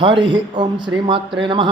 హరి ఓం శ్రీమాత్రే నమ.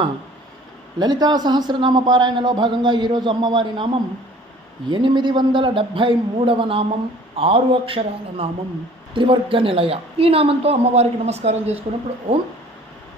లలితా సహస్రనామ పారాయణలో భాగంగా ఈరోజు అమ్మవారి నామం 873వ నామం, 6 అక్షరాల నామం త్రివర్గ నిలయ. ఈ నామంతో అమ్మవారికి నమస్కారం చేసుకున్నప్పుడు ఓం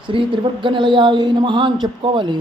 శ్రీ త్రివర్గ నిలయాయ నమః అని చెప్పుకోవాలి.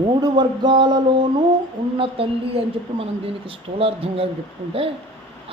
3 వర్గాలలోనూ ఉన్న తల్లి అని చెప్పి మనం దీనికి స్థూలార్థంగా చెప్పుకుంటే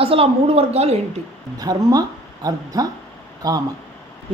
అసలు ఆ 3 వర్గాలు ఏంటి? ధర్మ, అర్థ, కామ.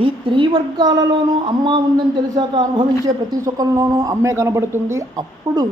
ఈ త్రివర్గాలలోనూ అమ్మ ఉందని తెలిసాక అనుభవించే ప్రతి సుఖంలోనూ అమ్మే కనబడుతుంది. అప్పుడు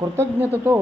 కృతజ్ఞతతో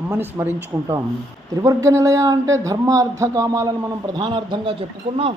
అమ్మని స్మరించుకుంటాం. త్రివర్గ నిలయ అంటే ధర్మ, అర్థ, కామాలను మనం ప్రధానార్థంగా చెప్పుకున్నాం.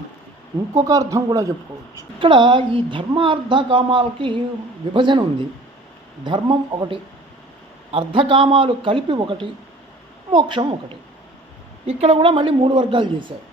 ఇంకొక అర్థం కూడా చెప్పుకోవచ్చు. ఇక్కడ ఈ ధర్మ, అర్థ, కామాలకి విభజన ఉంది. ధర్మం ఒకటి, అర్ధకామాలు కలిపి ఒకటి, మోక్షం ఒకటి. ఇక్కడ కూడా మళ్ళీ 3 వర్గాలు చేశారు.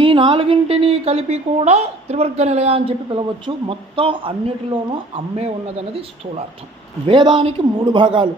ఈ 4ంటిని కలిపి కూడా త్రివర్గ నిలయ అని చెప్పి పిలవచ్చు. మొత్తం అన్నిటిలోనూ అమ్మే ఉన్నదన్నది స్థూలార్థం. వేదానికి 3 భాగాలు,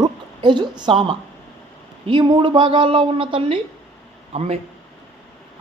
రుక్, యజు, సామ. ఈ 3 భాగాల్లో ఉన్న తల్లి అమ్మే.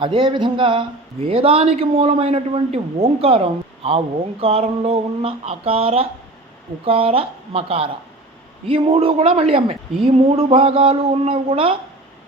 అదేవిధంగా వేదానికి మూలమైనటువంటి ఓంకారం, ఆ ఓంకారంలో ఉన్న అకార, ఉకార, మకార, ఈ 3 కూడా మళ్ళీ అమ్మే. ఈ 3 భాగాలు ఉన్నవి కూడా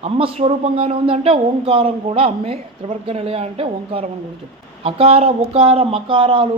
అమ్మ స్వరూపంగానే ఉంది. అంటే ఓంకారం కూడా అమ్మే. త్రివర్గ నిలయ అంటే ఓంకారం అని కూడా చెప్పు. అకార, ఉకార, మకారాలు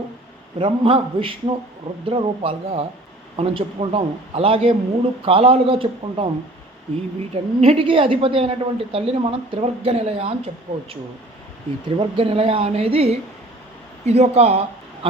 బ్రహ్మ, విష్ణు, రుద్ర రూపాలుగా మనం చెప్పుకుంటాం. అలాగే 3 కాలాలుగా చెప్పుకుంటాం. వీటన్నిటికీ అధిపతి అయినటువంటి తల్లిని మనం త్రివర్గ నిలయ అని చెప్పుకోవచ్చు. ఈ త్రివర్గ నిలయ అనేది ఇది ఒక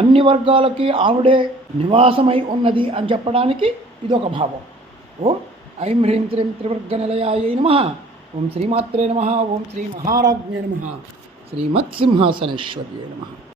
అన్ని వర్గాలకి ఆవిడే నివాసమై ఉన్నది అని చెప్పడానికి ఇది ఒక భావం. ఓం ఐం హ్రీం త్రీం త్రివర్గ నిలయాయ నమః. ఓం శ్రీమాత్రే నమః. ఓం శ్రీ మహారాజ్ఞే నమః. శ్రీమత్సింహాసనేశ్వర్యే నమః.